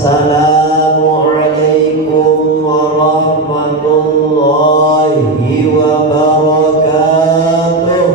Assalamualaikum warahmatullahi wabarakatuh.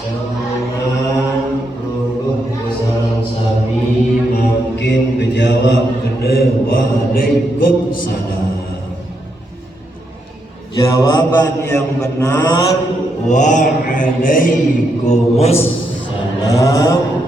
Jangan luluh besaran sami makin berjawab kena waalaikumsalam. Jawaban yang benar waalaikumsalam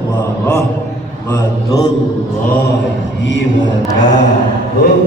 warahmatullahi wabarakatuh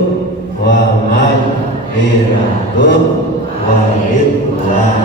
wa maghfiratuh wa ridwan.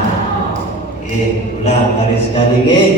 Ulang hari sekali nggih.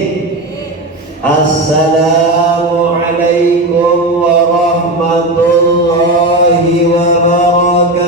Assalamualaikum warahmatullahi wabarakatuh.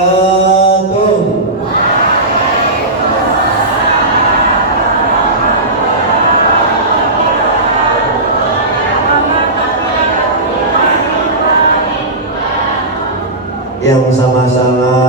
Yang sama-sama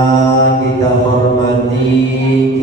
kita hormati,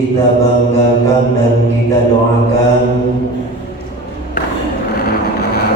kita banggakan dan kita doakan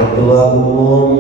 Ketua Umum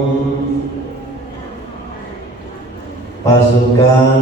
Pasukan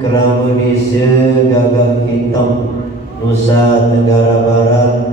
Keramudise Gagak Hitam Nusa Tenggara Barat,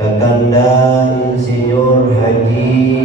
Kakanda Insinyur Haji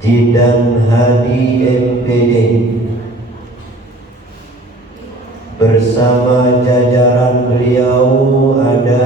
Jidan Hadi MPD bersama jajaran beliau ada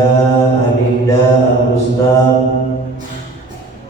Adinda Ustaz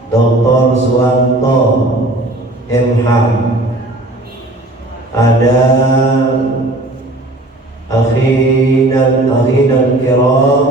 Dr. Suwanto MH, ada akhi dan kiram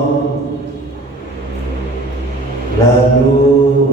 lalu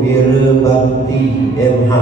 Wirbakti MH.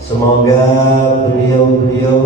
Semoga beliau-beliau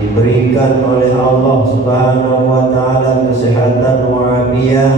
diberikan oleh Allah Subhanahu wa taala kesehatan wa'afiyah,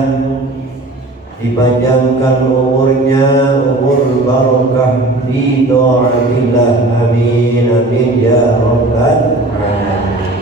dipanjangkan umurnya, umur barokah fi doaillah, amin amin ya rabbal alamin.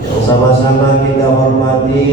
Yang sama-sama kita hormati,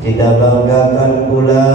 kita banggakan pula,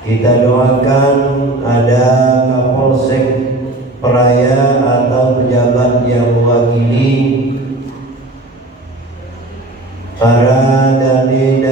kita doakan ada Kapolsek Peraya atau pejabat yang mewakili, para dani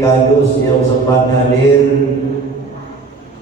kadus yang sempat hadir,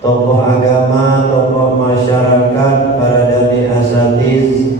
tokoh agama, tokoh masyarakat, para dani asatiz,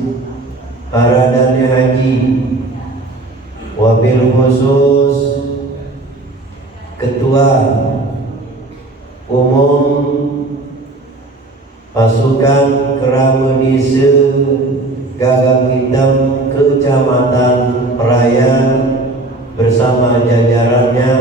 para dani haji, wabil khusus Ketua Umum Pasukan Keramudise Gagak Hitam Kecamatan Peraya bersama jajarannya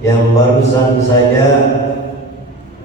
yang barusan saja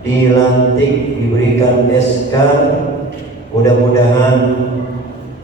dilantik, diberikan SK. Mudah-mudahan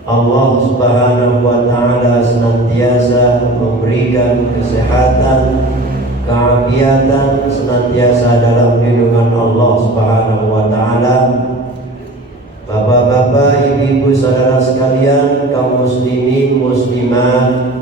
Allah Subhanahu wa taala senantiasa memberikan kesehatan, keafiatan, senantiasa dalam lindungan Allah Subhanahu wa taala. Bapak-bapak, ibu-ibu, saudara sekalian, kaum muslimin muslimat,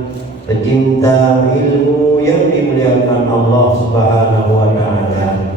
pecinta ilmu yang dimuliakan Allah Subhanahu wa taala.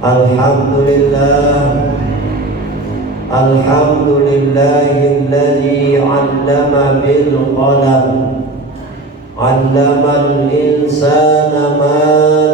Alhamdulillahilladzi 'allama bil qalam, 'allamal insana ma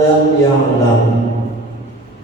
lam ya'lam.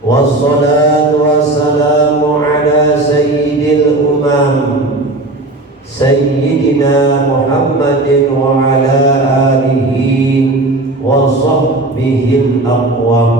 Wassalatu wassalamu ala sayyidil umam, Sayyidina Muhammadin wa ala alihi wa sahbihi al-aqwam.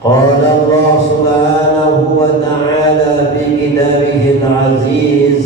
Qala Allah subhanahu wa ta'ala fi kitabihil aziz,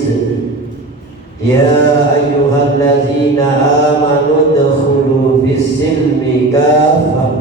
Ya ayyuhallazina amanu udkhulu fis silmi kaffah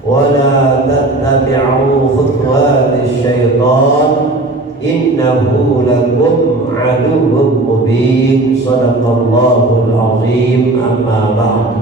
wa la tattabi'u khutuwatis syaitan innahu lakum aduwwun mubin. Shadaqallahul azim. Amma ba'd.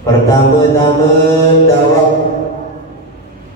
Pertama-tama dawak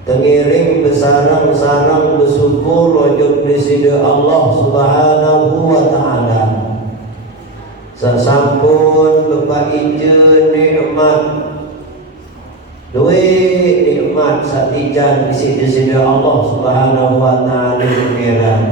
tengiring besarang-sarang bersyukur wajib presiden Allah Subhanahu wa taala sasampun Bapak Ijen nikmat duit nikmat satijan isi-isi Allah Subhanahu wa taala pangeran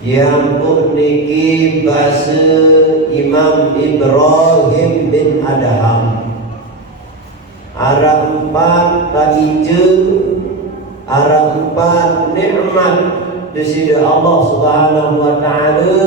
yang pun niki bahasa Imam Ibrahim bin Adham ara empat Pak Ijen ara empat nikmat isi Allah Subhanahu wa taala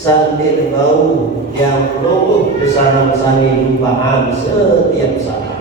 sambil bau yang luluh besarang sani lupaan setiap saat.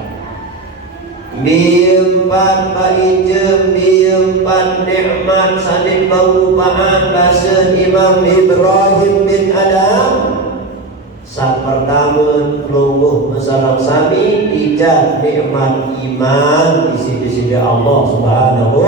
Biempat Ijem biempat nikmat sambil bau lupaan bahasa Imam Ibrahim bin Adham. Saat pertama luluh besarang sani ijab nikmat iman isi Allah Subhanahu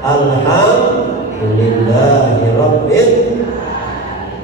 alhamdulillahi rabbil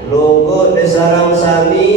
logo desarang sami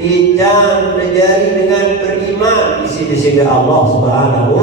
ijan menjadi dengan beriman isi Allah Subhanahu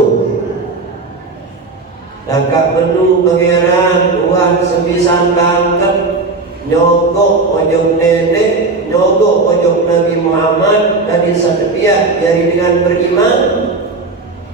dan kak penuh pangeran uang sebisan bangkat nyogok ojok nenek nyogok ojok Nabi Muhammad dari setepiak jadi dengan beriman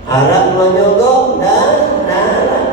harap menyogok dan darah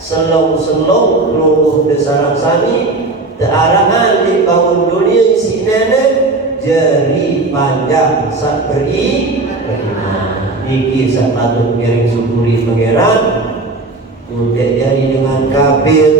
selong-selong logo desarang sami kearahan di bangun dunia isi nenek jari panjang saat beriman iki saat patut miring syukuri pangeran mudah jadi dengan kafir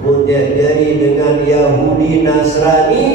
mudah jadi dengan Yahudi Nasrani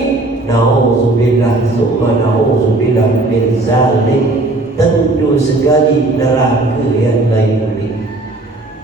na'udzubillah summa na'udzubillah min zalim tentu sekali neraka yang lain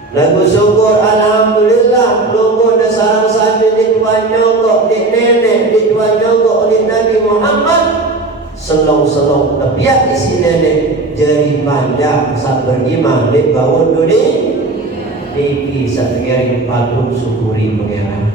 lagu syukur alhamdulillah logo dasar satu di tuan nyogok di nenek di tuan nyogok oleh Nabi Muhammad selong-selong tepiak isi nenek jari panjang saat beriman di bawah dunia niki saat pengiring patut syukuri pengiran.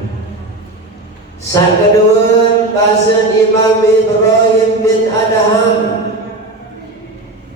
Saat kedua bahasa Imam Ibrahim bin Adham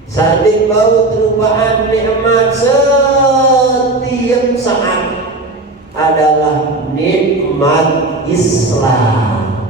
saat bau terupaan nikmat setiap saat adalah nikmat Islam.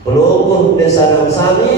Peluluh desarang sami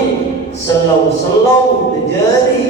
selong-selong terjadi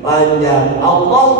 panjang Allah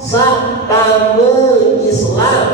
sak tamu Islam.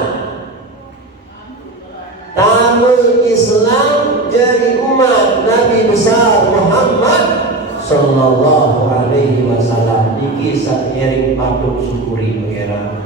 Tamu Islam jadi umat Nabi besar Muhammad sallallahu alaihi wasallam. Niki sak nyaring patut syukuri pangeran.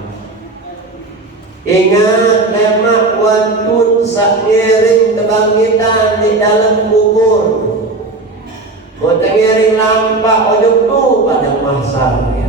Ingat lemak wantun sak nyaring kebangkitan di dalam kubur. Kau nyaring lampak ojok tu pada masa ya.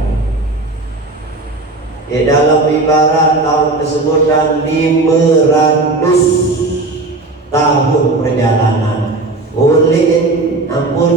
Di dalam ibarat tahun tersebut dan 500 tahun perjalanan. Oleh ampun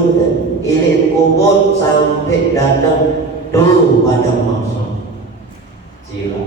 ilin kubur sampai datang tu pada masa sila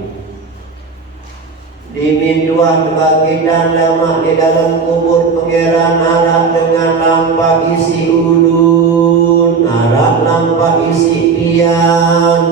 diminduan kebagian lama di dalam kubur pangeran arah dengan lampa isi ulun arah lampa isi pian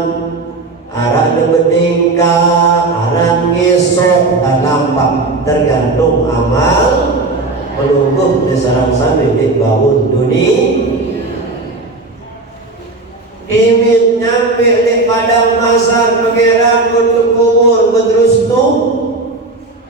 arah debetingkah arah ngesok dan lampa tergantung amal menunggu desarang sampai di bawah dunia. Imit nyampe di padang masar pangeran untuk kubur berterus tu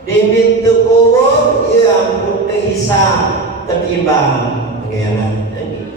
dimit tu kubur yang untuk hisab tertimbang pangeran tadi.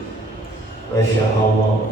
Masya Allah.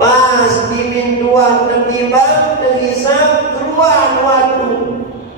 Pas dimit dua tertimbang terhisab keluar waktu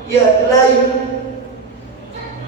ya lain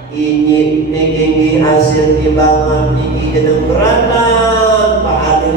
ini tinggi hasil timbangan tinggi jeneng beranak Pak Adu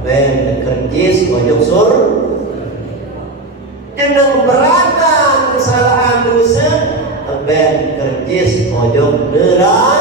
ben kerjis pojok sur jeneng beranak kesalahan dosa ben kerjis pojok neraka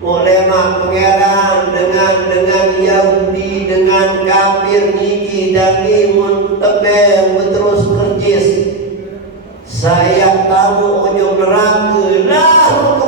ulama pangeran dengan Yahudi dengan kafir niki dan imun tebel terus kerjis saya tahu ujung neraka lalu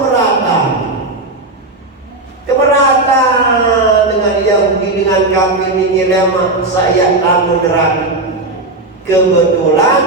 keberatan dengan Yahudi dengan kafir niki lemah saya tahu neraka kebetulan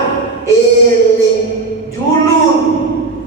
elik julun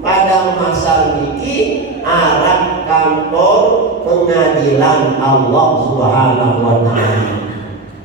pada masa niki arah kantor pengadilan Allah Subhanahu wa taala.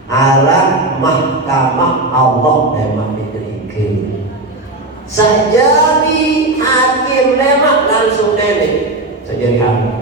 Arah mahkamah Allah lemak diterima. Sajari hakim lemak langsung nenek sajari hakim.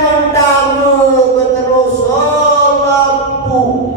Mentamu berterus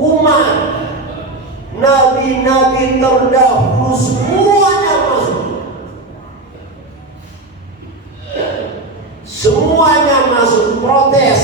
umat nabi-nabi terdahulu semuanya masuk. Semuanya masuk protes,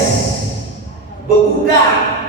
bergugat.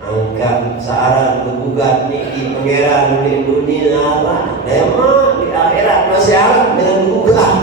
Angkat searah bergugat niki pangeran di dunia lah, memang di akhirat masih harap dengan bergugat.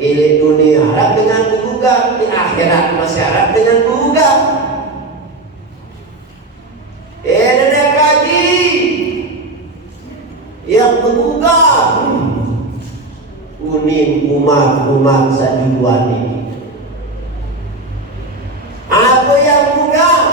Ini dunia harap dengan bergugat, di akhirat masih harap dengan bergugat. Nenek kaji yang bergugat unin umat sajuan ini. Apa yang bergugat?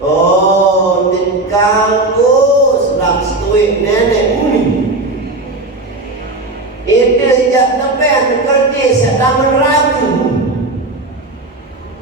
Oh, dikanggu selang setuik nenek unin. Itu jak tepen kerja sedang meragu.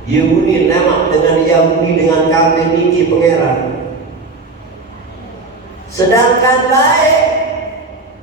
Yahudi nama dengan Yahudi dengan kambing tinggi pangeran. Sedangkan baik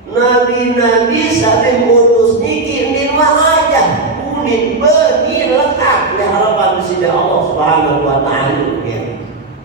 nabi-nabi sampai mutus niki minwah aja unin bagi lekat di harapan sida Allah Subhanahu wa taala. Ya.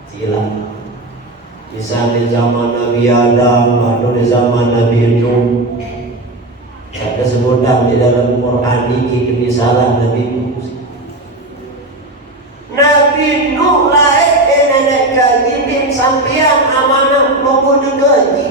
Sila. Misalnya zaman Nabi Adam atau di zaman Nabi Nuh. Ada sebutan di dalam Quran niki kemisalan Nabi Nuh. Nabi Nuh lahir nenek kaji bin sampian amanah mengundi gaji.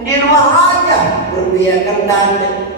Di rumah aja berbiakan dan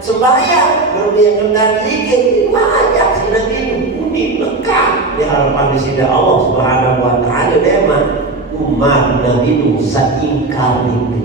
sembahyang, berbiakan dan zikir di rumah aja. Nabi Nuh unik lekat di harapan di sini Allah Subhanahu wa taala memang umat Nabi Nuh saingkar itu.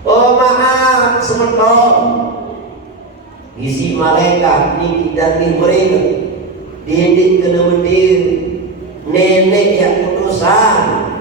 Oh maaf semeton isi malaikat niki dan mereka didik kena mendir nenek yang putusan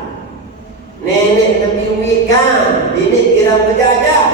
nenek lebih wikan didik kira berjajah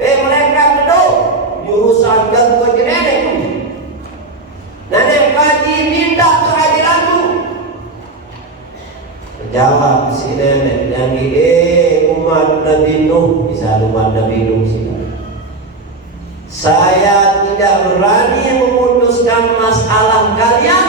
mereka duduk jurusan gangguan ke nenek kaji minta keadilanmu. Jawab si nenek yang umat Nabi Nuh bisa umat Nabi Nuh saya tidak berani memutuskan masalah kalian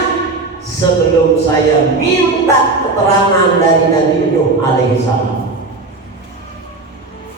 sebelum saya minta keterangan dari Nabi Nuh alaihissalam.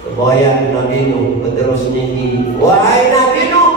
Kemudian Nabi Nuh berterus niki, wahai Nabi Nuh,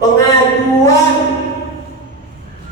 pengaduan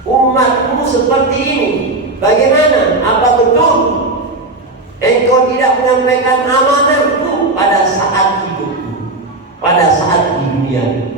umatmu seperti ini. Bagaimana? Apa betul engkau tidak menyampaikan amanahku pada saat hidupku, pada saat di dunia?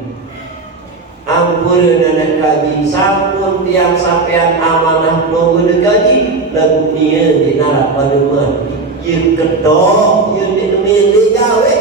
Ampun nenek kaji, sampun tiang sampean amanah nunggu gaji lagu dia di narak pada mati yang kedok yang di gawe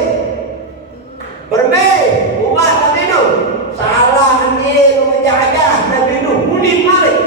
bermain umat Nabi Nuh salah dia menjajah Nabi Nuh unik malik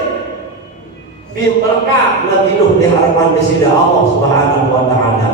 berkah Nabi Nuh di harapan di sini Allah Subhanahu wa taala.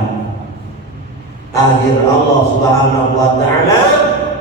Akhir Allah Subhanahu wa taala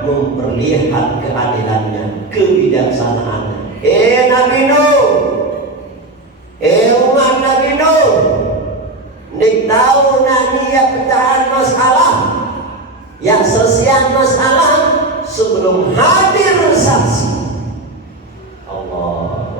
memperlihat keadilannya, kebijaksanaannya. Nabi Nuh, umat Nabi Nuh, nik tahu nanti yang pecahan masalah, yang selesai masalah sebelum hadir saksi. Allah.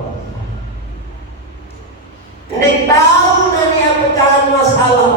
Nek tahu nanti yang pecahan masalah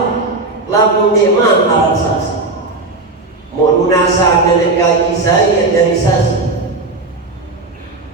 lamun iman alat saksi mau lunasa nenek gaji saya dari saksi.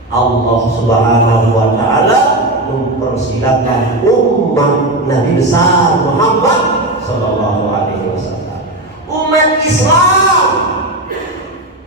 Allah Subhanahu wa taala mempersilakan umat Nabi besar Muhammad sallallahu alaihi wasallam, umat Islam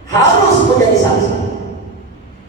harus menjadi saksi.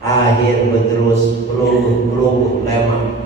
Akhir berterus peluk lemak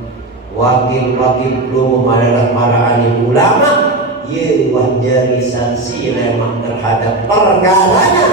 wakil-wakil belum adalah para alim ulama ye wajari saksi lemak terhadap perkaranya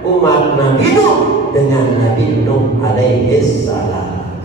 umat Nabi Nuh dengan Nabi Nuh alaihi salam.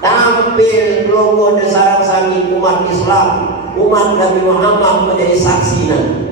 Tampil logo sarang sami umat Islam umat Nabi Muhammad menjadi saksi nanti.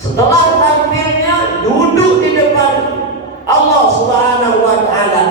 Setelah tampilnya duduk di depan Allah Subhanahu wa taala,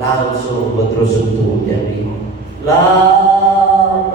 langsung berterus-terus jadi la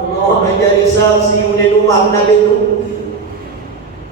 Allah menjadi saksi umat Nabi itu.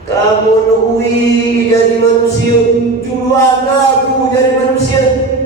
Kamu nuhi jadi manusia, culuan aku jadi manusia,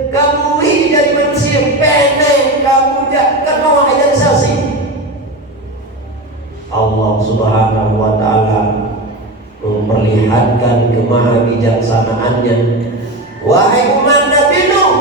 kamu jadi manusia, peneng kamu kenal jadi saksi. Allah Subhanahu wa taala memperlihatkan kemahabijaksanaannya. Wahai umat Nabi Nuh,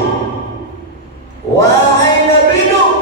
wahai Nabi Nuh,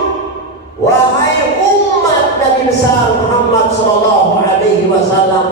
wahai umat Nabi besar Muhammad sallallahu alaihi wasallam,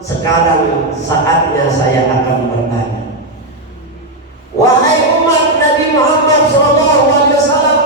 sekarang saatnya saya akan bertanya. Wahai umat Nabi Muhammad sallallahu alaihi wasallam,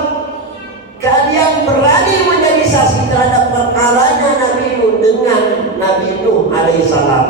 kalian berani menjadi saksi terhadap perkaranya Nabi Nuh dengan Nabi Nuh alaihissalam.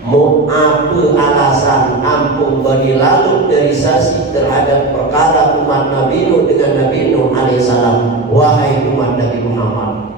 Mau apa alasan ampun bagi lalu dari saksi terhadap perkara umat Nabi Nuh dengan Nabi Nuh alaihissalam? Wahai umat Nabi Muhammad,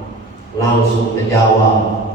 langsung terjawab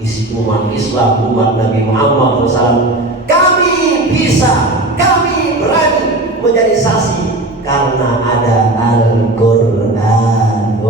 isi umat Islam, umat Nabi Muhammad SAW. Kami bisa, kami berani menjadi saksi karena ada Al-Quran.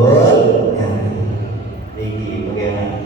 Tinggi pengeran.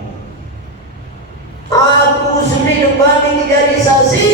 Aku sendiri berani menjadi saksi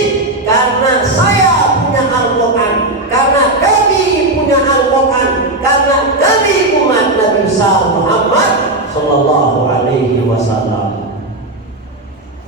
karena saya punya Al-Quran, karena kami punya Al-Quran, karena kami umat Nabi besar Muhammad sallallahu alaihi wasallam.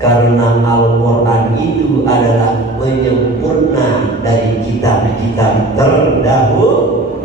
Karena Al-Quran itu adalah penyempurna dari kitab-kitab terdahulu.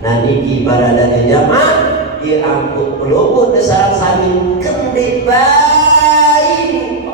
Nah niki pada dari jamaah diangkut peluput dasar sami kendek baik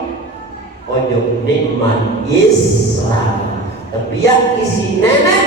ojo nikmat Islam. Tapi yang isi nenek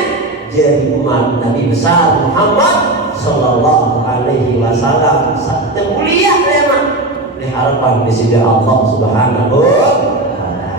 jadi umat Nabi besar Muhammad sallallahu alaihi wasallam. Satu mulia memang harapan di sisi Allah Subhanahu wa taala.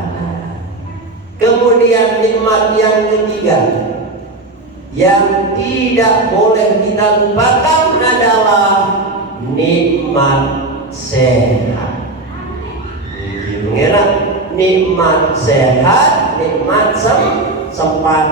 Kemudian nikmat yang ketiga yang tidak boleh kita lupakan adalah nikmat sehat. Nikmat sehat, nikmat sempat.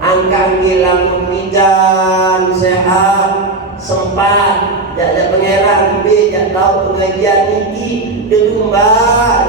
Angkat gilang pijan sehat, sempat. Tidak pengeran be, tidak tahu pengajian niki delumba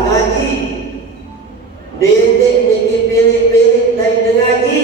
ngaji. Dedek niki pilih-pilih lain ngaji.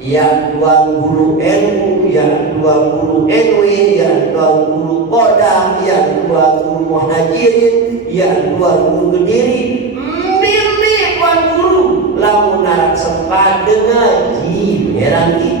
Yang tuan guru NU, yang tuan guru NW, yang tuan guru Kodam, yang tuan guru Muhajirin, yang tuan guru Kediri. Mimpi tuan guru lamun nak sempat ngaji, heran ki.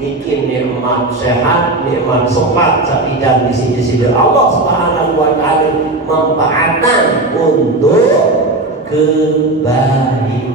Niki nikmat sehat, nikmat sempat tapi dan di sisi Allah Subhanahu wa taala mempaatan untuk kebaikan.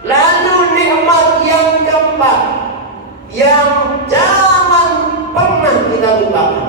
Lalu nikmat yang keempat yang jangan pernah kita lupakan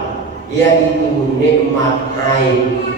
yaitu nikmat air.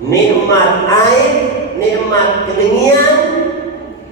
Nikmat air, nikmat kedinginan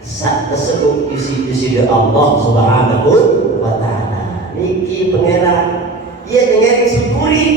saat tersebut isi Allah Subhanahu wa taala. Niki pangeran dia dengan syukuri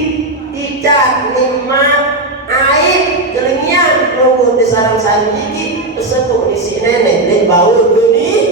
tidak nikmat air kelingian nunggu di sarang sanjiki tersebut isi nenek di bau dunia.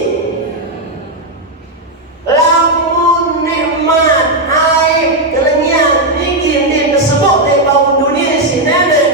Lamun nikmat air kelingian niki di tersebut di bau dunia isi nenek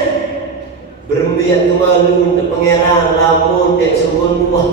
berbiak kemalu untuk pangeran lamun dek sebuah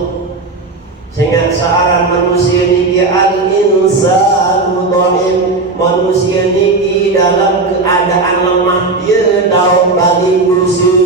sehingga seorang manusia niki al-insan dhaif, manusia niki dalam keadaan lemah, dia tahu balik dosa,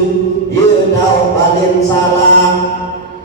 dia tahu balik salah.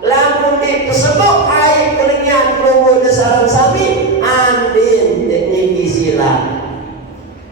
Lamun dek tersebut air kelingian nunggu dasar sami andin dek niki sila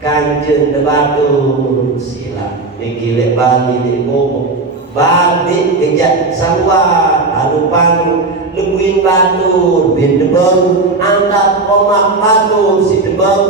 kanjeng debatur sila niki lek bali dek bobo balik kejat sawat alu panu lebuin batu bin debeng angkat pomak batu si debeng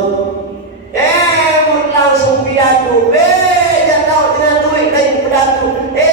mut langsung pidato jangan tahu dengan duit lain pidato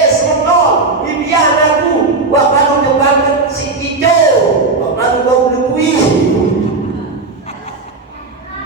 semua bibian aku wak lalu depan si hijau wak lalu bau lebuin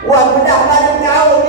wak bedah badan kau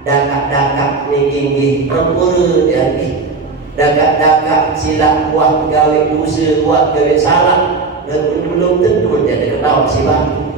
dakak-dakak niki ampun ya. Dakak-dakak silap buat gawe dosa, buat gawe salah, dan belum tentu dia ada ketahuan si batu.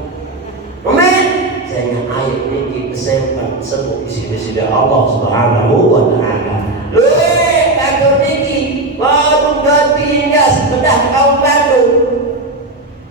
Amin. Saya ayat niki pesan sebut isi Allah Subhanahu wa taala. Leh takut niki baru gantinya sepedah kaum batu.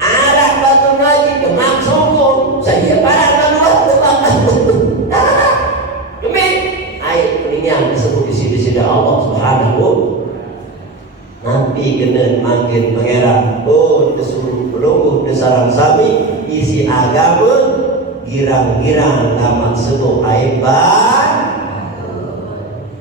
Arah batu ngaji tenang sungguh. Saya parah ayat disebut isi Allah Subhanahu. Nabi kena manggil pangeran. Oh, disuruh pelungguh desarang sami isi agama girang-girang tamat sebut aibat.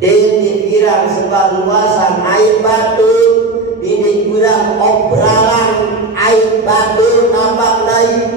Ini girang sebab luasan air batu. Ini girang obralan air batu nampak lain.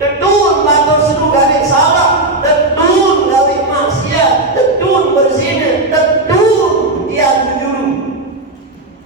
Tetun batu seru garing salah. Tetun gawe maksiat. Tetun berzina. Tetun dia jujur.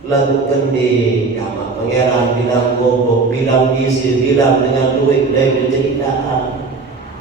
Lalu kendi sama pangeran bilang gobok, bilang isi, bilang dengan duit dari cerita.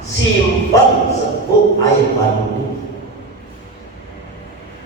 Simpan sebut air batu.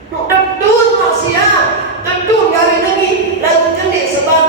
Tetun maksiat. Tetun gawe nengi. Lalu kendi sebab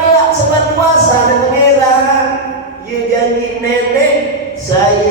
puasa dan pangeran. Ia jadi nenek. Saya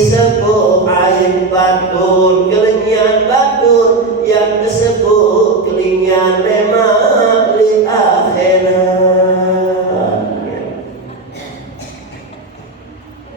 sebut air batur, kelingian batur yang disebut kelingian lemak li akhirat.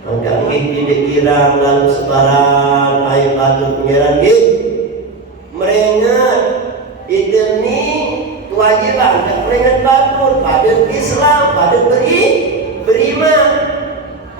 Maka ini dikira lalu sebarang air batur pengiran meringat itu ni kewajiban dan meringat batur pada Islam, pada beriman.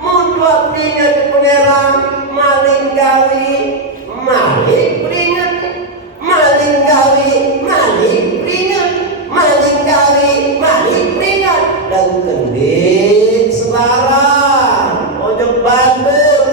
Mudah peringat pengeran maling gawi maling peringat maling gawi maling peringat maling gawi maling peringat dan kendek sebarang ojo bandel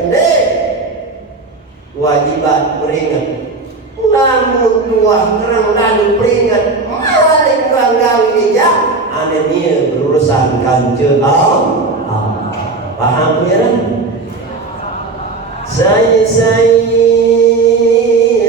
kendek kewajiban peringat namun tuah kerang lalu peringat maling gawi ya aneh berurusan kanjeng Allah. Paham ya? Saya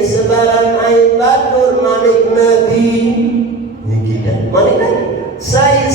sebarang air batur malik Nabi. Niki malik Nabi. Saya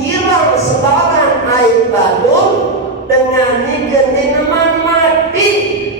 girang sebarang air batur dengan niken di neman mati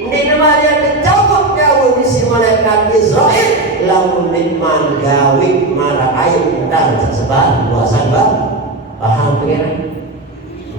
di neman yang kecabut jauh di si malaikat Israel lamun nikman gawe marah air entar sebar luasan bah. Paham ya?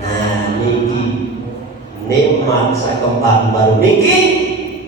Nah niki nikmat sakempat baru niki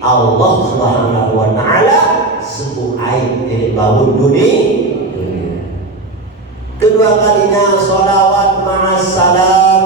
Allah Subhanahu wa taala sebut air dari bangun dunia. Kedua kalinya sholawat ma'assalam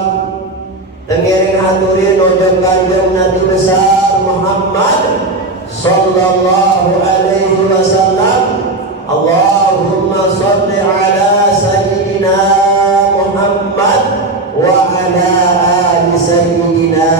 tengiring haturin ojok kanjeng Nabi besar Muhammad sallallahu alaihi wasallam. Allahumma sholli ala sayyidina Muhammad wa ala ali sayyidina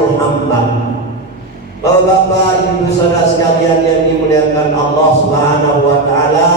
Muhammad. Bapak-bapak, ibu saudara sekalian yang dimuliakan Allah Subhanahu wa taala,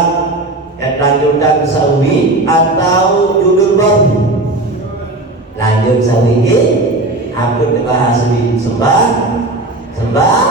lanjutkan sawi atau judul baru? Lanjut sawi ini aku dibahas di sembahnya.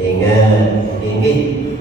Ingat ini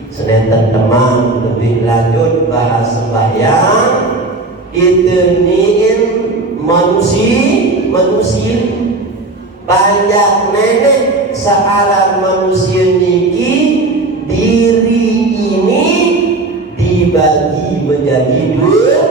Senin teman lebih lanjut bahas sembahyang. Itu niin manusia banyak nenek searan manusia niki diri ini dibagi menjadi dua.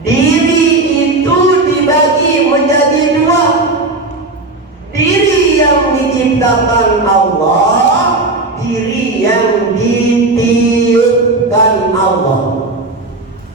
Diri itu dibagi menjadi dua. Diri yang diciptakan Allah, diri yang ditiupkan Allah.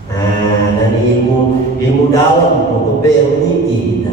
Nah, dan ilmu dalam yang ini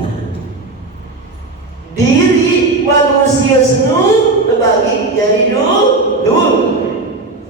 diri manusia senu terbagi jadi dua.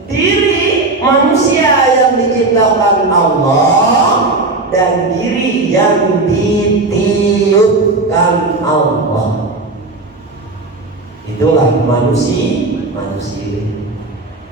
Diri manusia yang diciptakan Allah dan diri yang ditiupkan Allah. Itulah manusia.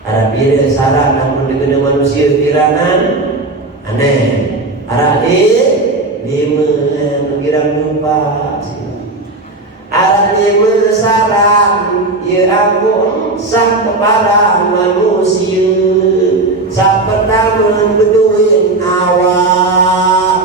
Ada bila syarat namun dikena manusia piranan aneh. Ada lima kira lupa arah lima sarang ya aku sah kepada manusia sak pertama berduit awak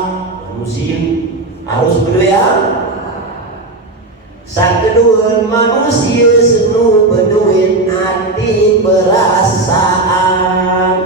manusia harus berduit sak kedua manusia senu berduit hati perasaan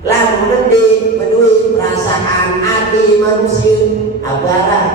lalu mending berduit perasaan hati manusia abaran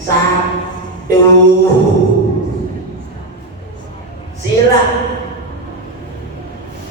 satu sila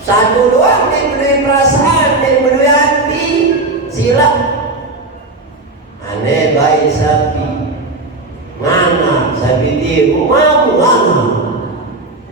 satu doang yang berdua perasaan yang berdua hati sila aneh baik sapi mana sapi dia mau mana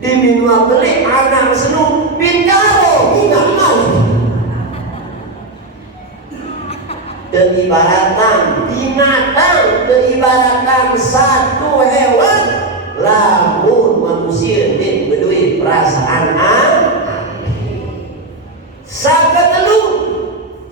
diminum beli anak senu bintaro ingat mana keibaratan binatang keibaratan satu hewan lamun manusia dia berdua perasaan sakatelu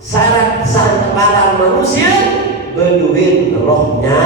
syarat sah kepada manusia berduit rohnya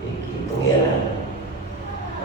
iki pangeran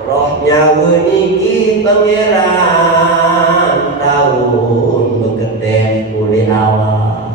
rohnya niki pangeran tahun bekedek oleh awal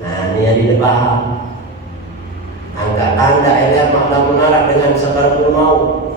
nah ini di depan angkat tanda eler makna menarak dengan sakaratul maut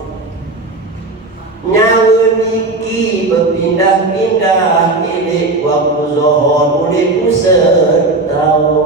nyawa niki berpindah-pindah milik waktu zuhur boleh pusat tahun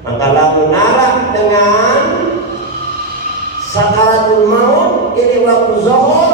maka lamun narak dengan sakaratul maut ini waktu zuhur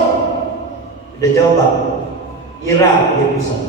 udah jawab Irak di pusat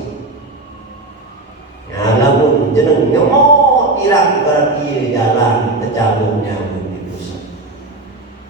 ya lamun jeneng nyomot Irak berarti jalan tercabut nyawa di pusat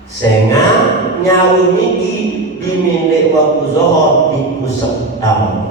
sehingga nyawa niki dimiliki waktu zuhur di pusat tahun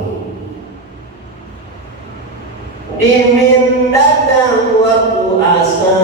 dimin datang waktu asar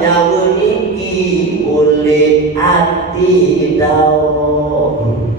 nyawa niki oleh hati daun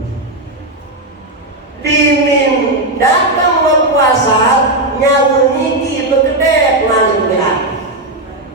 dimin datang waktu asar nyawa niki berkedek lalu lihat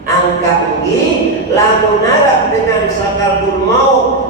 angka ini lamun narap dengan sakaratul maut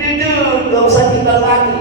begitu gak usah kita lagi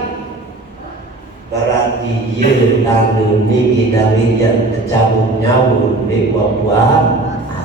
berarti dia tanda niki dari yang tercabut nyawa di buat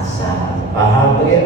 asal paham ya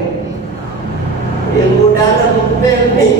ilmu dalam ini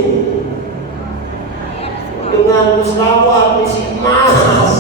dengan musyawarah misi mas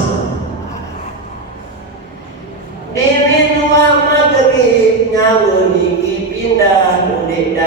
ini dua maghrib nyawa niki pindah udik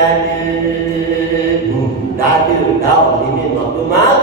dadu daun ini maklumat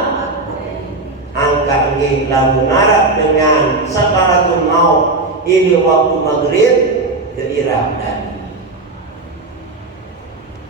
angka ini lalu narap dengan sakaratul maut ini waktu maghrib ke Irak dan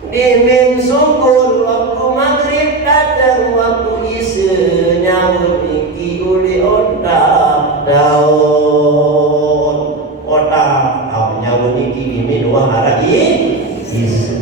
dimin sungkur waktu maghrib datang waktu isya nyawa niki uli otak daun otak nyawa niki dimin wah arah isya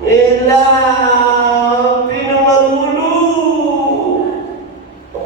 ilah minuman hulu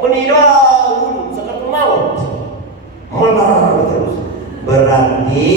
penidang sakaratul maut malah terus berarti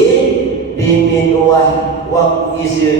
diminuah waktu isi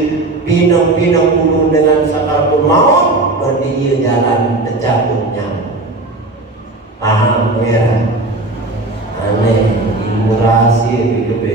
pinang-pinang hulu dengan sakaratul maut berarti dia jalan tercabutnya paham ya aneh ilmu rahasia hidup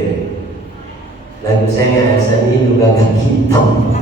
lagu saya seni juga gak hitam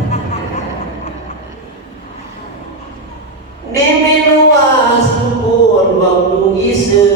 diminua subuh waktu isya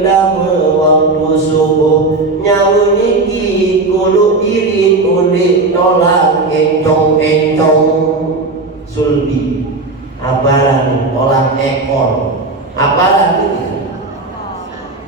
dama waktu subuh nyawa niki kulo diri oleh tolak entong sulbi abaran tolak ekor abaran ini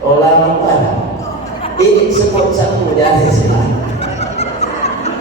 tolak abaran ini sebut satu dari sila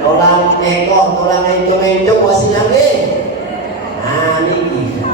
tolak ekor tolak entong masih lagi nah niki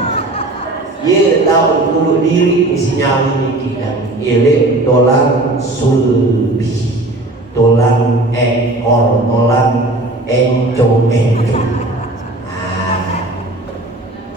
ye tahu dulu diri isi nyawa niki dan ele tolang sulbi tolang ekor tolang encong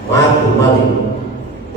maaf malik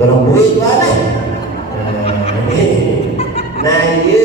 tolong duit mana nah ye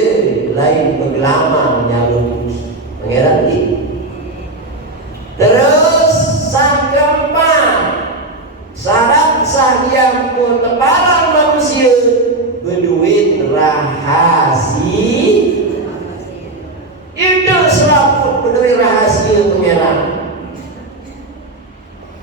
saput berdua rahasia pangeran.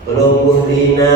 Pelungguh dina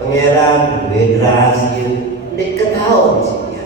pangeran duit rahasia diketahui sih.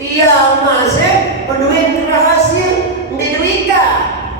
Dia masih berdua rahasia diduika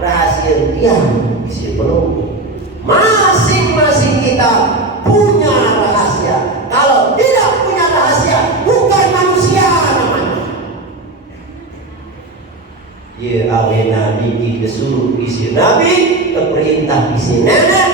rahasia dia si pelungguh. Masing-masing kita punya rahasia. Kalau tidak punya rahasia, bukan manusia namanya. Ya awena niki disuruh isi nabi, keperintah isi nenek,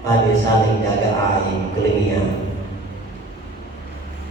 pada saling jaga air kelingian.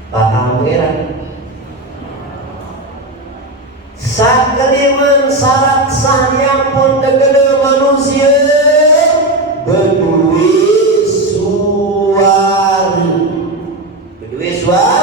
Paham pangeran? Sakaliman syarat sahnya pun tegede manusia berdua suara. Berdua suara,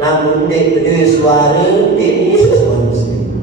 namun dek berdua suara dek ni manusia.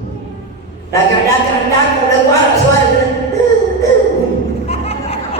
Dakar ada suara.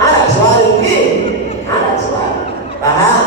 Ada suara ni, ada suara. Paham?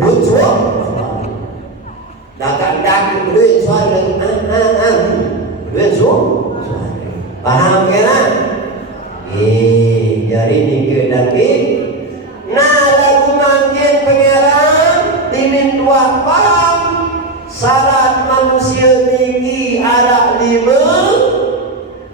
Lucu. Dakar berdua suara. Berdua suara. Paham kan? Jadi ni ke nanti. Nah lagu makin pangeran dimin tua paham. Syarat manusia niki ada 5.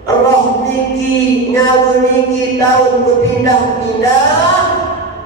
Roh niki nyawa niki tahun berpindah-pindah.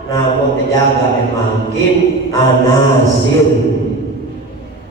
Namun terjaga makin anasir.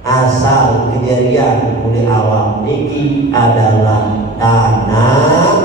Asal kejadian oleh awam niki adalah tanah,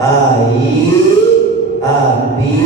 air, api,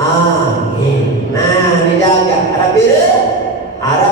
angin. Nah dijaga. Ada bila? Ada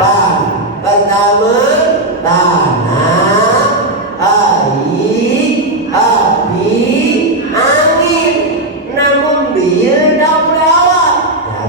4. Pertama tanah, air, api, angin. Namun dia dah berawak.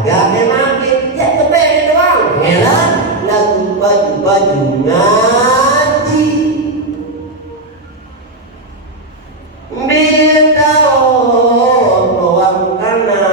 Jaga makin. Ya tebel doang. Ya lagu baju ngaji. Bintang orang kana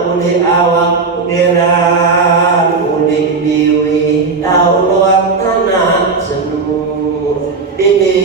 oleh awak beran oleh dewi tahu orang kana senur ini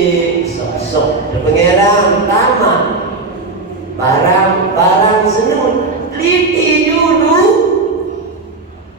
sosok pangeran tamat barang senur liti dulu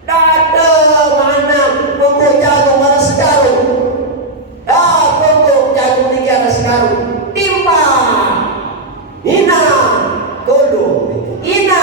dada mana pokok jago mana sekarang pokok jago di kira sekarang timpa ina kodo ina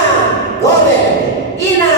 gobe ina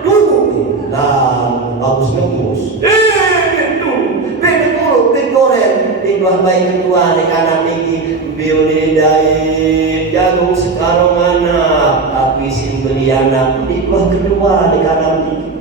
dulu dan bagus itu betul goreng di dua bayi kedua di kanan ini biolidai jagung sekarang anak tapi simbeli anak di dua kedua di kanan ini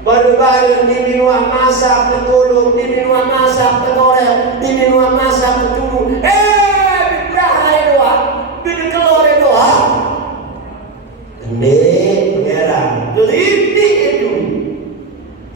baru-baru di minua masak ketulung di minua masak ketolek di minua masak ketulung Bini kelore doa gede pangeran teliti itu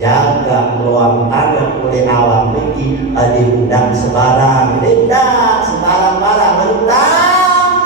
jaga luang tanah oleh awak niki ada undang sebarang tidak sebarang barang undang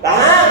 paham?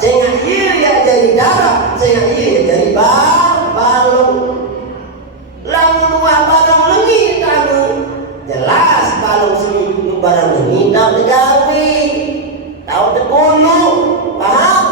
Sehingga ia jadi darah sehingga ia jadi balong lamun uang barang lengi kamu jelas balong seminggu barang lengi tak tergawi tahu tekunu paham?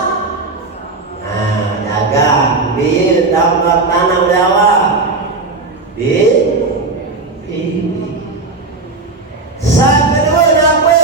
Nah jaga bir tambah tanah Jawa bir saat kedua apa?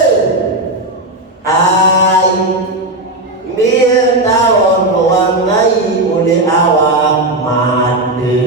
Bir tahun pewangai oleh awak madu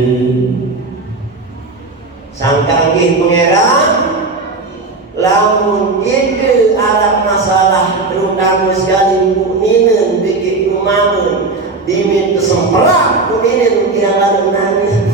sangkanggih pangeran lamun itu ada masalah terutama sekali mukminin bikin kumamun diminta semperak mukminin tidak lalu nangis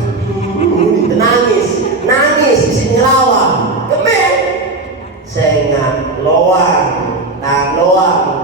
isi ngelawan kemen sehingga loang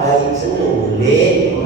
dari senulih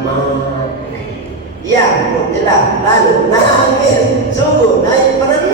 yang jelas lalu nangis sungguh naik peren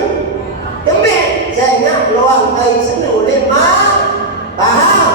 kemen sehingga loang dari senulih paham?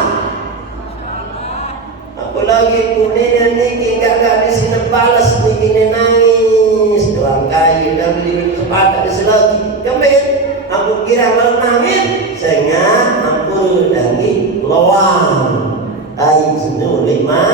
Apalagi kuning niki gak di sini balas niki nangis doang kayu dan beli sepatah di selagi kemen aku kira nangis sehingga ampun dangi loang ai senu lima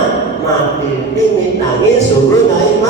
mati dingin nangis suruh naik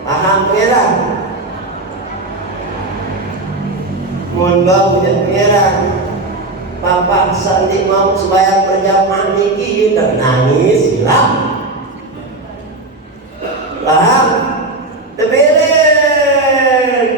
paham pengeran mun bau dan pengeran papa sandi mau supaya berjamaah niki udah nangis hilang paham tebelen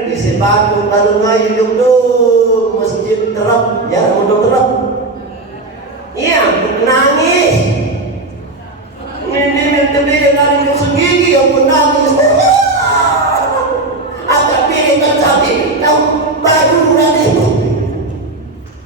isi batu kalau ngayuk tuh masjid terap ya untuk terap iya nangis ini tebelen kalau itu segigi yang menangis agak pilih tercapai tahu baju nanti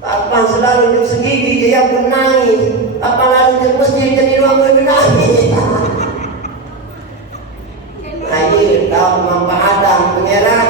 apa selalu hidup segigi dia yang menangis apa lalu di masjid jadi ruang menangis ini tahu manfaatan pengeran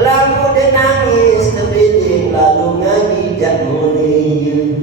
lalu dia nangis tebeding lalu ngaji jak mulia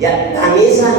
ya tangisan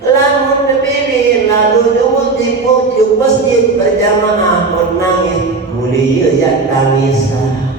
lalu tebeding lalu duduk di pojok masjid berjamaah menangis mulia ya tangisan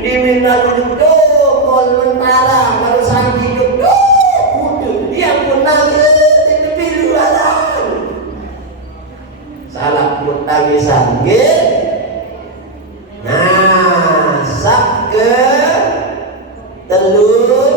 diminta duduk sementara kalau sampai duduk dia pun nangis di tepi luaran salah pun tangisan nah sak ke telur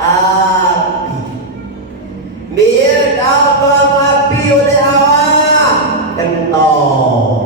api biar dapat api oleh awak kentong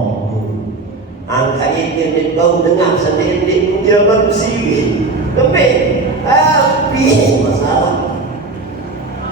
angka ini kau dengar sendiri dia bersih kembali api masalah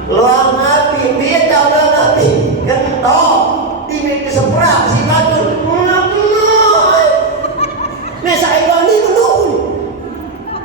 luang api beda luang api kentok timit keseprap si batu mesa iwan ini menunggu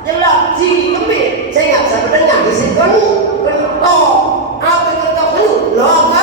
jelas si kembali saya nggak bisa mendengar di sini kentok api kentok penuh luang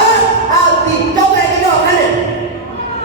api coba kedua kanan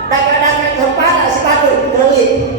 dapat sempat si batu terlihat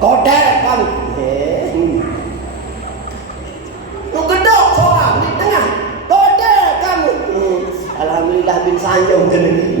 kodek kamu lu gedok soal di tengah kodek kamu alhamdulillah bin sanjung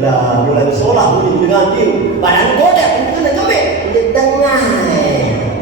lah mulai sholat dengan dia badan kodek kena kembali di tengah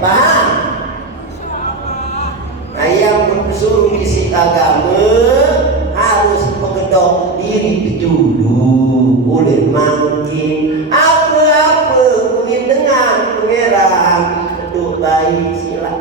paham ayam bersuruh isi agama harus menggedok diri dulu boleh makin apa-apa mungkin dengan pengeran duduk baik sila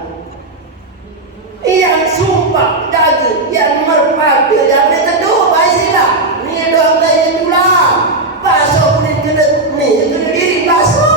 yang sumpah jaga yang merpati jangan teduh baik sila ni doang dari tulang basuh kulit kena ni kena diri basuh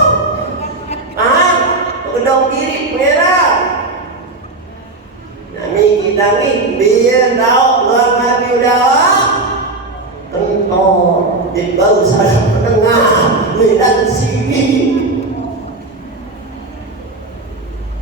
kedok diri pengeran nami kita ni biar tahu luar hati udah kentor di baru salah pendengar dan sini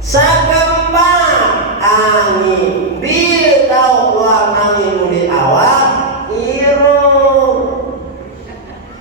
sakempat angin bila tahu luar angin mulai awal irung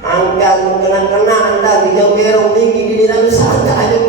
angkat kena anda di jauh berong tinggi di dalam sana aja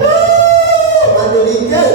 mana lihat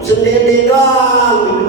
sendiri doang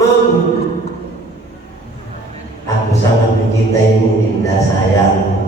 aku sangat mencintaimu indah sayang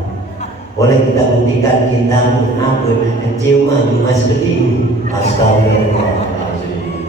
boleh kita buktikan kita apa kecil maju mas keding astagfirullahaladzim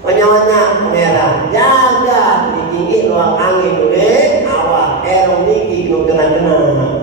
banyak merah jaga tinggi luang angin boleh awak erong tinggi kena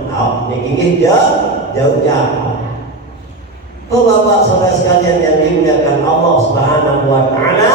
awak tinggi jauh oh bapak saudara sekalian yang dimuliakan Allah Subhanahu wa ta'ala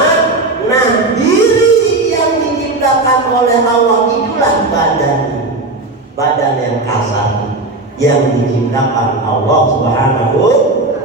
nah diri yang diciptakan oleh Allah itulah badan yang kasar yang diciptakan Allah Subhanahu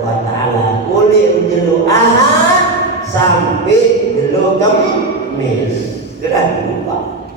wa ta'ala kulit jelu ahad sampai jelu kemis gerak lupa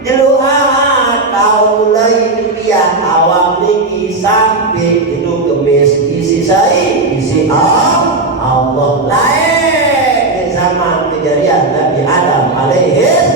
jelu ahad tahun mulai rupiah awam niki sampai jelu kemis isi saya isi Allah lain di zaman kejadian Nabi Adam alaihi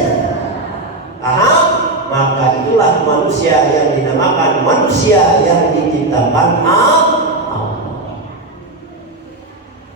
maka itulah manusia yang dinamakan manusia yang diciptakan Allah.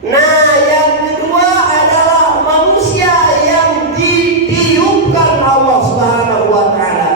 Nah, yang kedua adalah manusia yang ditiupkan Allah Subhanahu wa ta'ala.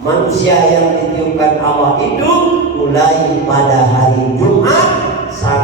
Manusia yang ditiupkan Allah itu mulai pada hari Jumat sampai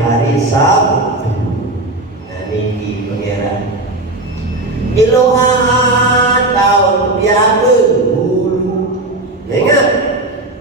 hari Sabtu. Nah niki pangeran diluar tahun biasa dulu. Ingat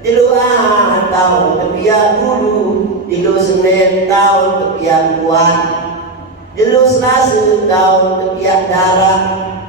diluar tahun biasa dulu. Dilu Senin tahun tepian kuat, dilu Selasa tahun tepian darah,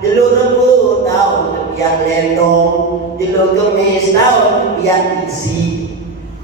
dilu Rebu tahun tepian lendong, dilu Kemis tahun tepian isi,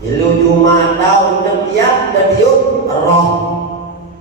dilu Jumat tahun tepian detiup roh,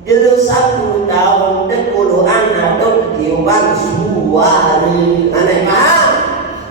dilu Sabtu tahun tekuluan atau tiupan suara. Aneh paham?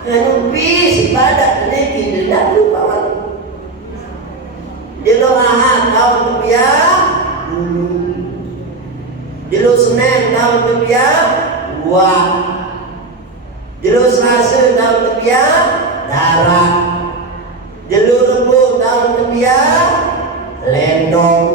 Anu bis pada ini tidak lupa man. Dilu Ahad tahun tepian dulu, dilu Senin tahun tepian dua, dilu Selasa tahun tepian darah, dilu Rebu tahun tepian lendong,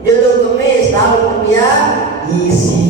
dilu Kemis tahun tepian isi.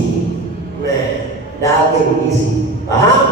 Nah, daging isi. Paham?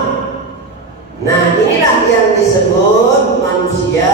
Nah, inilah yang disebut manusia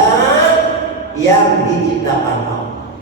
yang diciptakan Allah.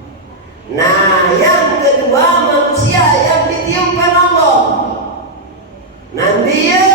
Nah, yang kedua manusia yang ditiupkan Allah. Nanti ya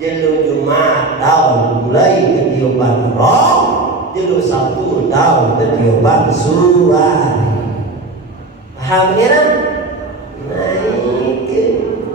jelu Jumat tahun mulai ketiupan roh, jelu Sabtu tahun ketiupan suara. Paham ya?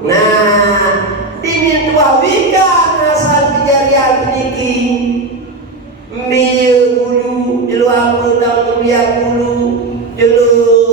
Nah, dinin wawika asal kejadian niki. Mbieu bulu jelu aku tahun tebiak bulu, jelu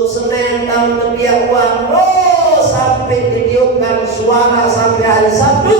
Senin tahun tebiak uang. Oh, sampai ditiupkan suara sampai hari Sabtu.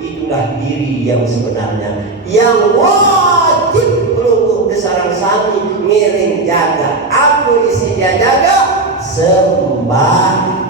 Itulah diri yang sebenarnya yang wajib pelungguh besarang sami ngiring jaga. Aku isinya jaga sembahyang.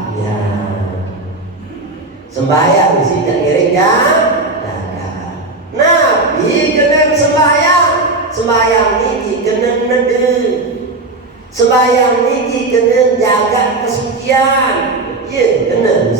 Sembahyang isinya ngiring jaga. Nabi kena sembahyang. Sembahyang niki kena nede. Sembahyang niki kena jaga kesucian. Ya, kena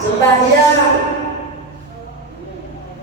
sembahyang.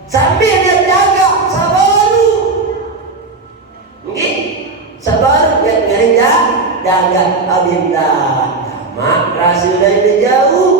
Sambil dia jaga sabaru. Nggih, sabar dia ngereja jaga abinda. Mak rasul dari jauh.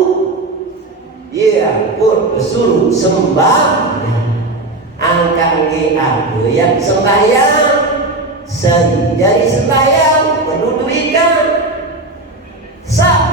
Iya, pun suruh sembahyang. Angkat nggih aku yang sembahyang. Jadi sembahyang perlu duikan.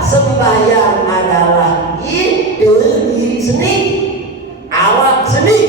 Sembahyang adalah itu diri seni, awak seni.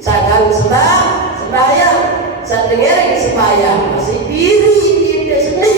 Sadang sembahyang, sadengering sembahyang masih diri kita seni.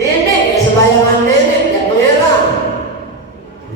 Nenek sembayangan nenek yang pengeran.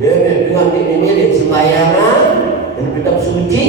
Nenek dengan nenek sembayangan dan tetap suci.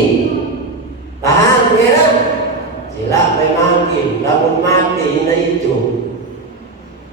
Paham pengeran? Sila mengambil, lamun mati ina itu.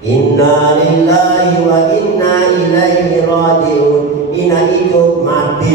Inna lillahi wa inna ilaihi rajiun. Ina hidup mati.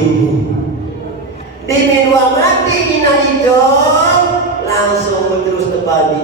Dini dua mati ina hidup langsung terus tepadi.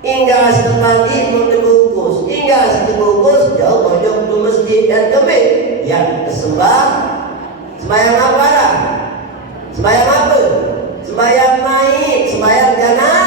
Hingga setepadi pun terbungkus. Hingga terbungkus jauh pojok tu masjid dan kebit yang kesembah. Sembahyang apa dah? Sembahyang apa? Sembahyang maid, sembahyang jannah.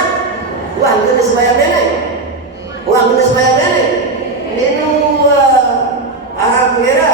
Uang kena sembahyang nenek. Uang kena sembahyang nenek. Ini dua. Arab kira.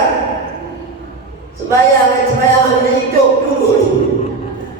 Sembahyang kena hidup dulu.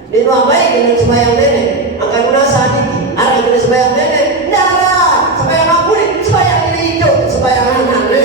Ini dua baik kena sembahyang nenek. Angkat guna saat ini. Arab kena sembahyang nenek. Tidak lah. Sembahyang apa ni? Sembahyang kena hidup. Sembahyang anak ni.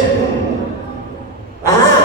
Paham?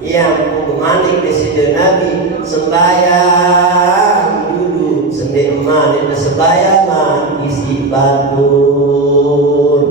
Yang mengalik Presiden Nabi sembahyang dulu sendiri emak itu sembayangan isi batur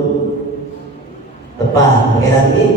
tepat pengiran ini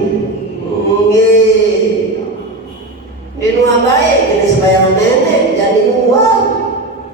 di rumah baik ini sembayangan nenek jadi uang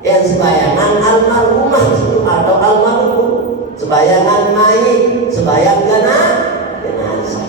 yang sembayangan almarhumah atau almarhum sembayangan maid sembayang jenazah.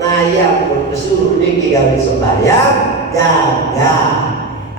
Nah yang bersuruh niki gawe sembahyang jaga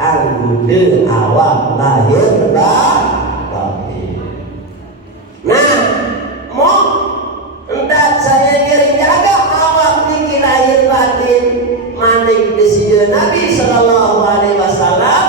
anggota awak lahir batin. Nah, mau hendak saya ngiring jaga awak niki lahir batin manik desideun Nabi sallallahu alaihi wasallam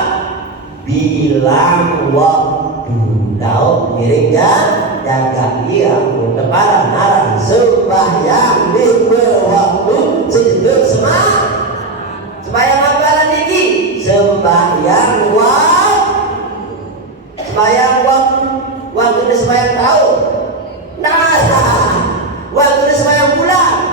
bilang waktu tahu ngiring jaga iya untuk para narang sembah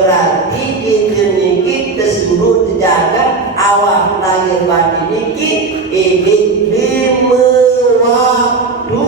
berarti itu niki kesuruh dijaga awak lahir batin niki ini 5 waktu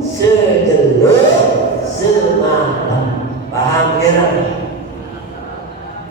segelap semalam. Paham kira?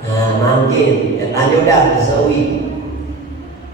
Nah mungkin ya, tanya udah sesuai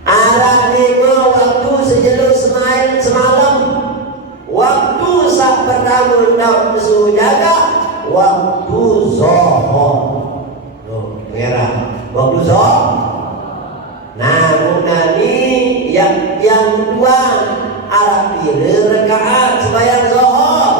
arah 5 waktu segelap semalam. Waktu saat pertama nak kesuruh jaga waktu zuhur. Merah waktu zuhur. Nah mengenai yang kedua arah pilih rakaat sembahyang zuhur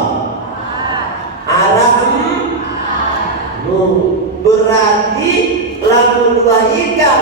arah berarti lalu 2 ikan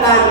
dan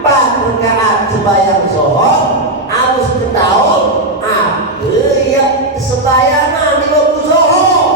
4 rakaat sembahyang zuhur harus ketahui apa yang sembayangan di waktu zuhur.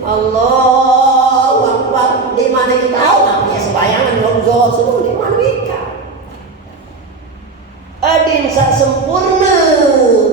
Allahu Akbar, di mana kita tahu namanya sembayangan di waktu zuhur semua di mana kita? Adin sak sempurna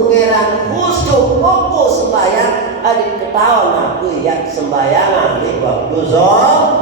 mengeran khusyuk fokus sembayang adin ketahuan aku yang sembayangan di waktu zuhur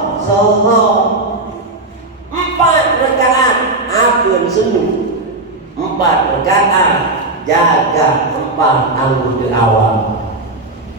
4 rakaat akun sembuh 4 rakaat jaga 4 anggota awal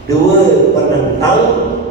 2 penentang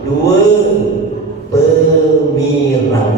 2 pemirang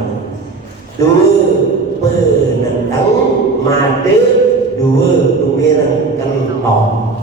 2 penentang made 2 pemirang kentong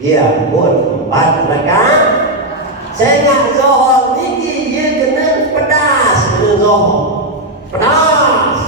ya pun 4 rakaat saya nak zuhur niki dia kena pedas zuhur pedas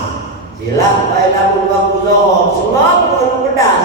sila baiklah waktu zuhur semua pun pedas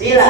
sila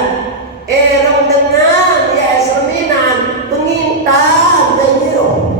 rong dengan ya cerminan pengintar dan nyiru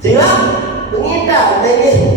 sila pengintar dan nyiru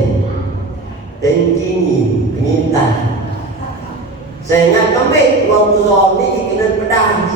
dan kini pengintar saya ingat kembali waktu zuhur ni kena pedas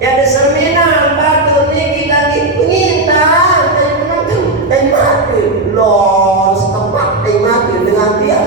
ya ada cerminan batu ni lagi pengintar dan penonton dan mati los tempat dan mati dengan dia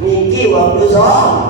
niki waktu zuhur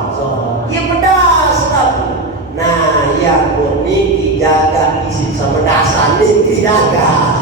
ya pedas tapi nah ya pun niki jaga isi sama dasar niki jaga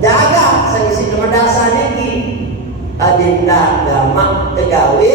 saya isi sama dasar niki adinda gamak tegawe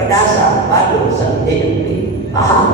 pedasan padu sendiri paham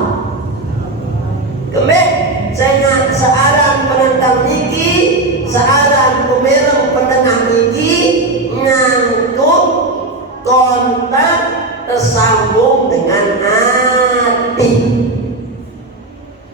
kemudian saya nak searan penentang niki searan pemerang penengah niki ngangkut kontak tersambung dengan hati.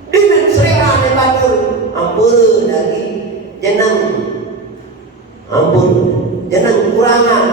Bibir seriran yang batul. Ampun lagi. Jangan kurangan.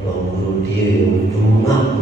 Tuan guru dia cuma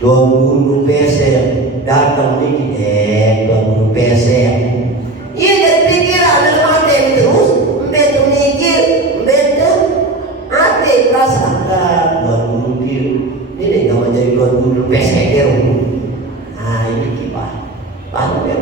2 guru peser datang ni tuan guru peser. Ia jadi pikiran dalam hati terus. Betul mikir, betul. Hati perasaan tuan guru dia ini nama jadi tuan guru pesek dia. Ini kipas paham ya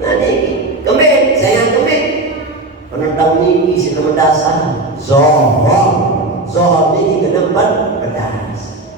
nah ini kembali saya penentang ini isi teman dasar zuhur ini kena pedas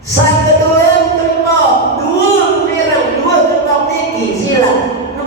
saat kedua kelompok 2 pemirang 2 kelompok ini sila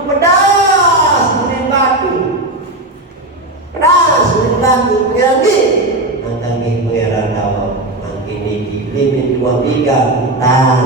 pedas kemudian batu pemirang ini antara pengeran awal makin ini limin 2 biga tan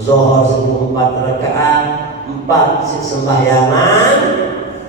zuhur 4 rakaat 4 sembahyangan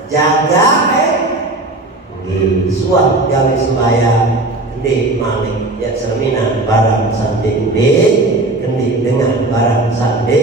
jaga suah gawe sembahyang kendi malik ya cerminan barang sandi kendi dengan barang sandi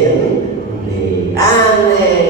aneh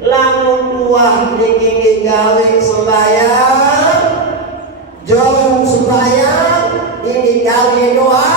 lamun 2 niki gawe sembahyang jauh sembahyang ini gawe doa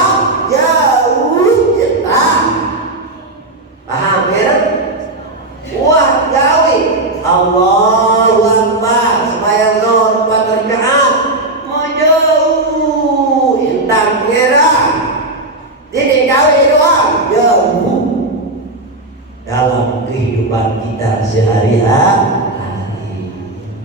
jauh tak paham ya? Wah gawe Allahu Akbar sembahyang zuhur 4 rakaat menjauh intang kira jadi gawe doa jauh dalam kehidupan kita sehari-hari.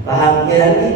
Paham kira ni?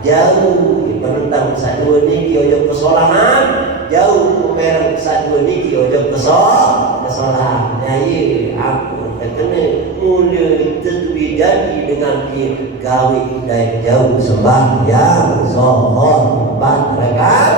Jauh penentang sadua niki ojo kesolahan jauh pemerang sadua niki ojo kesol salah nyai aku kena mula tetui jadi dengan gawe dan jauh sembahyang zuhur 4 rakaat.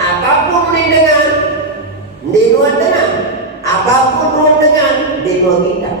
Apapun ni dengan dinuan dengan apapun nuan dengan dinuan kita.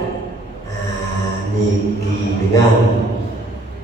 Niki dengan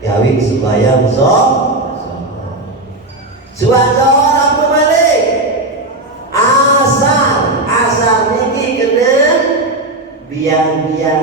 gawe sembahyang zuhur. Zuhur apa balik? Asar niki kena biar dia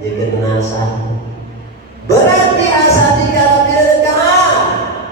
kena asar. Berarti asar 3 rakaat.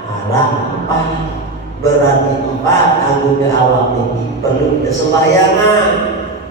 Arah 4. Berarti 4 anggota awak niki perlu sembahyang.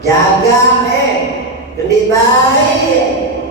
Jaga kena baik.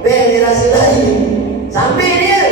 Berasi lagi sampai dia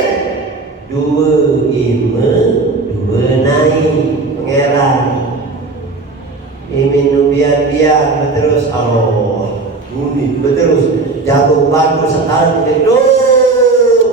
2 naik pangeran. Minum biar berterus Allah bunyi berterus jago batu sekarang itu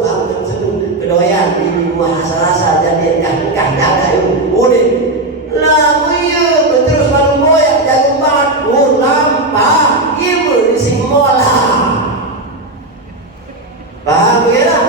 bangun sedung kedoyan ini buah rasa jadi kah jaga itu udah lalu iya berterus baru moyak jago batu lampak ibu isi mola paham ya?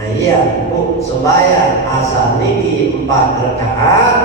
Nah iya sembahyang asar niki 4 rakaat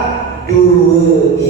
2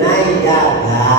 naik jaga.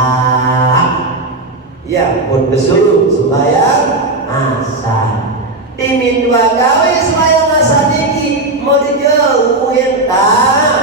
Ya pun besul sembahyang asar. Timin 2 gawe sembahyang asar niki mau dijauh entah.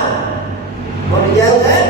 Mau dijauh kan?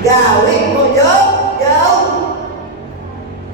Gawe mau jauh.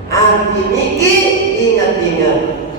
Arti niki ingat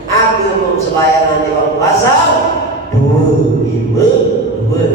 aku mau sembahyang di waktu asar 2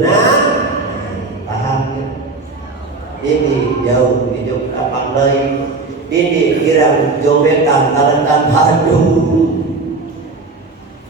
naik. Paham ya? Ini jauh hidup apa lagi? Ini kira jometan talentan padu.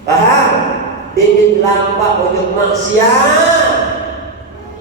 Paham? Ini lampak ujung maksiat.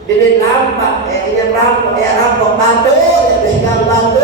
Ini lampak rampok batu, pegang batu.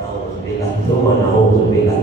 Nauzubillah, cuma nauzubillah.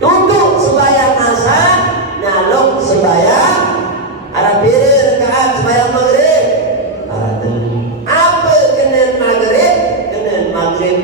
Tutup sembahyang asar, nyalok sembahyang arah biru rakaat sembahyang maghrib. Apa kena maghrib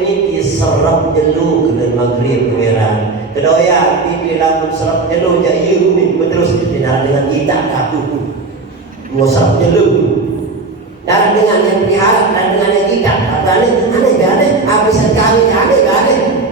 ni serap jelu kena maghrib pangeran. Kedoya di dalam serap jelu jadi umi terus dengan kita kaku. Mau serap jelu. Dan dengan yang diharap dan dengan yang tidak. Aneh, apa sekali aneh.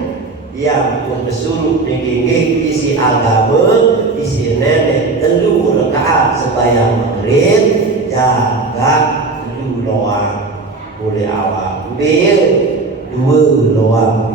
Yang bersuruh dikiki isi agama, isi nenek telu rakaat sembahyang maghrib, jaga telu loang boleh awak bil 2 loang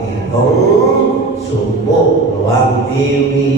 subuh loang dewi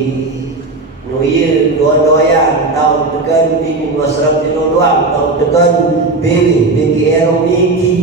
nuye doyan tahun tekan di masraf di doang tahun tekan dewi biki erong niki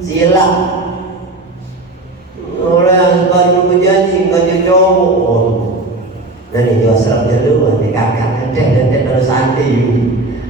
sila orang baru berjanji kerja cowok dan itu asrap dulu nanti kakak dan terus santai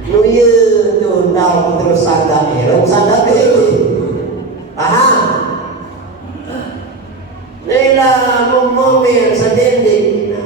nuye tu tahu terus santai paham Nila mobil sedending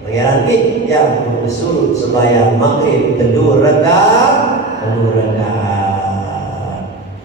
pangeran ni yang bersuruh sembahyang maghrib 2 rakaat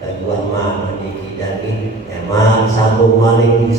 tujuan mana ni dan emang sambung malik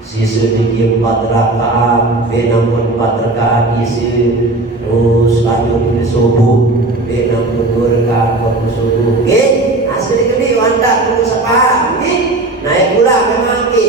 Sisu dikir 4 rakaat, benamun 4 rakaat isi, terus lanjut ke subuh, benamun 2 rakaat waktu subuh. Oke, asli kini wanda tunggu sekarang, naik pula ke kaki,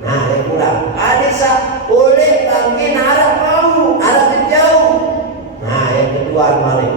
naik pula. Adisa boleh bangkin arah mau, arah jauh. Nah, yang kedua malik.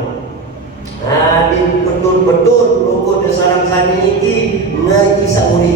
Nah, di betul-betul tunggu di sarang sani ini ngaji sauri.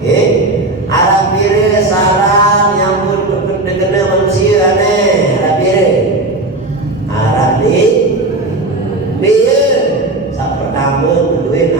Oke. Arah pire sarang yang kena manusia arah pire arah di pire sak pertama berduit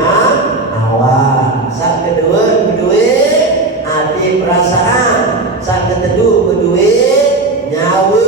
awak sak kedua berduit hati perasaan sak kedua berduit nyawa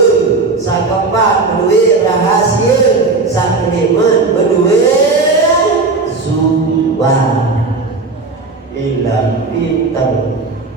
sak keempat berduit rahasia sak kelima berduit sumpah ilang pintar.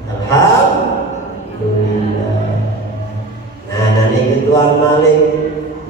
Alhamdulillah. Nah, nanti ketuan malik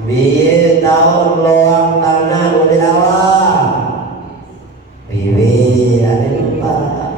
biar tahun loang tanah udah awal. Bibi ada lupa.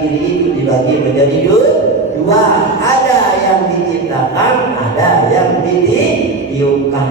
kiri itu dibagi menjadi dua. Ada yang diciptakan, ada yang ditiupkan.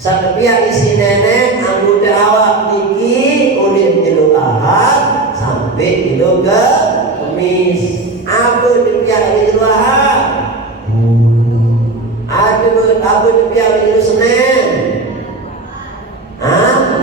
Sakepiak isi nenek anggota awak niki ulin tilu ahad sampai tilu ke Kamis. Apa depiak tilu ahad? Apa depiak tilu Senin?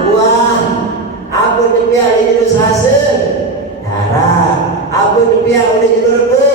Buah. Apa depiak tilu Selasa? Darah. Apa depiak tilu Rabu?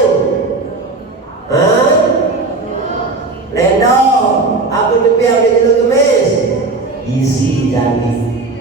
Lendong. Apa depiak tilu Kamis? Isi daging.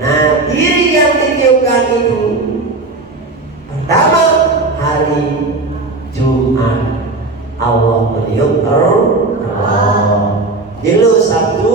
Nah, diri yang ditiupkan itu pertama hari Jumat Allah meniup Allah. Jelu Sabtu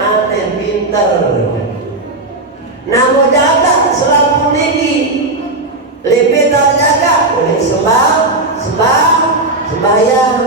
ate pinter. Nah, mau jaga selalu niki lebih terjaga oleh sembahyang.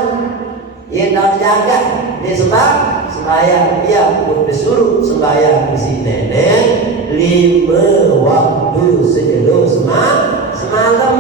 Ia terjaga di sembahyang. Dia pun disuruh sembahyang si nenek 5 waktu sejelo semalam.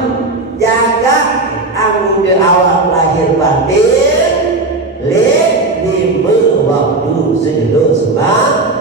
Jaga anggota awak lahir batin 5 waktu sejelo semalam.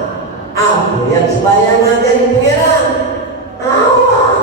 Apa yang sembahyang jadi pengiran? Awak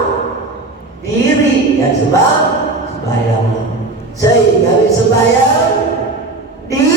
diri yang sembahyang. Sehingga sembahyang di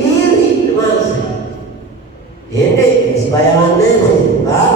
diri masih. Ini sembayangan nenek, Pak.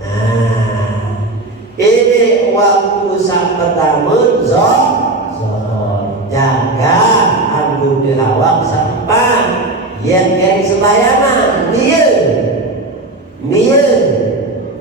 Nah, ini waktu saat pertama jaga anggota awak sampai yang sembayangan dia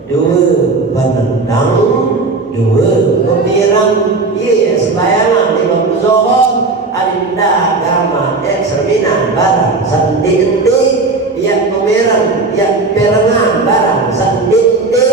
2 penendang 2 pemirang iya sembayangan di waktu zuhur adinda agama ekserminan barang sendi-endi yang pemirang yang perengan barang sendi-endi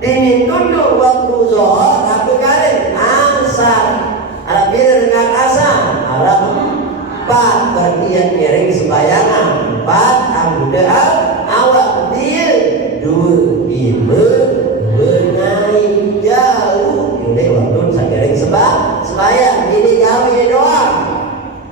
ini tunduk waktu zuhur aku kalian asar ala bila dengan asar ala 4 bagian miring sembayangan 4 anggota awak dia 2 naik jauh ini waktu sakiring sembahyang ini jauh ini doang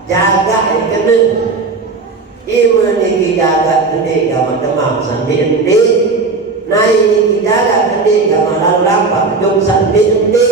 jaga yang kena ibu niki jaga gede gama demam sambil ende naik niki jaga gede gama lalu lampak jom sambil ende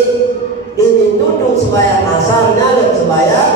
ini duduk sembahyang asal nyalek sembahyang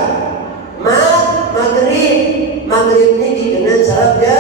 maghrib niki kena sarapnya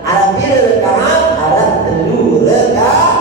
ala bila rekaat ala tendu rekaat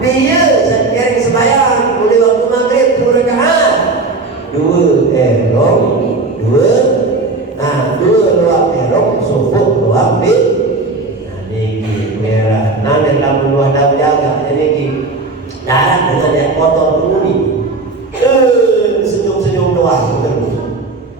biar sekiring sembahyang boleh waktu maghrib 2 rakaat 2 erong 2 luar erong subuh luar bid. Nah niki merah nanti lamun luar daun jaga niki darat dengan yang kotor dulu nih senyum-senyum doang terus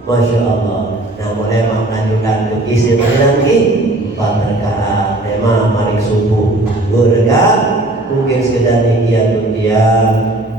Masya Allah. Nah mulai lanjutkan untuk isi nanti 4 rakaat tema mari subuh 2 rakaat mungkin sekedar niat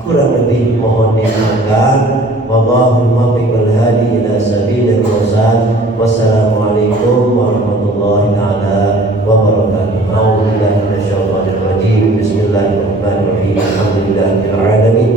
kurang lebih mohon dimaafkan. Wallahul muwaffiq wal hadi ila sabilir rasyad. Wassalamualaikum warahmatullahi taala wabarakatuh. A'udzu billahi minasyaitonir rajim. Bismillahirrahmanirrahim. Alhamdulillahirabbil alamin.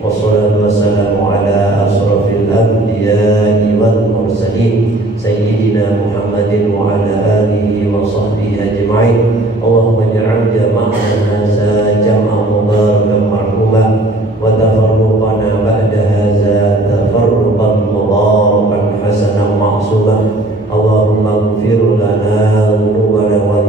Wassalatu wassalamu ala asrofil anbiya'i wal mursalin sayyidina Muhammadin wa ala alihi wa sahbihi ajma'in. Allahumma ij'al jama'ana hadza jam'an mubarakan marhuman wa tafarruqana ba'da hadza tafarruqan mubarakan hasanan ma'suman. Allahumma ighfir lana dhunubana wa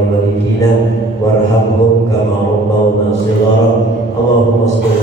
liwalidina warhamhum kama rabbawna shighara. Allahumma aslih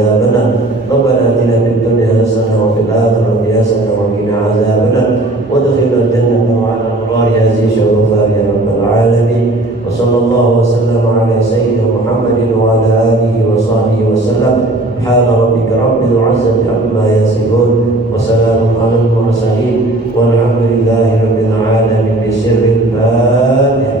Subhana rabbika rabbil izzati amma yasifun wa salamun alal mursalin walhamdulillahi rabbil alamin bisirril Fatihah.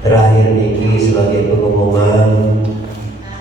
Terakhir niki sebagai pengumuman,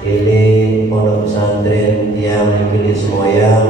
ini pondok pesantren yang dipilih semoyang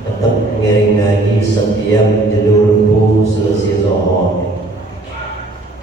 tetap ngiring ngaji setiap jedur bu selesai zuhur.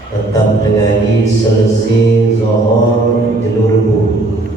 Tetap ngaji selesai zuhur jedur bu.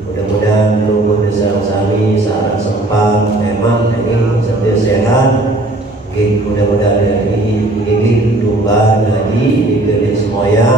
Mudah-mudahan nunggu desa sami saat sempat memang ini setiap sehat. Mudah-mudahan ini tumbuh ngaji dipilih semoyang.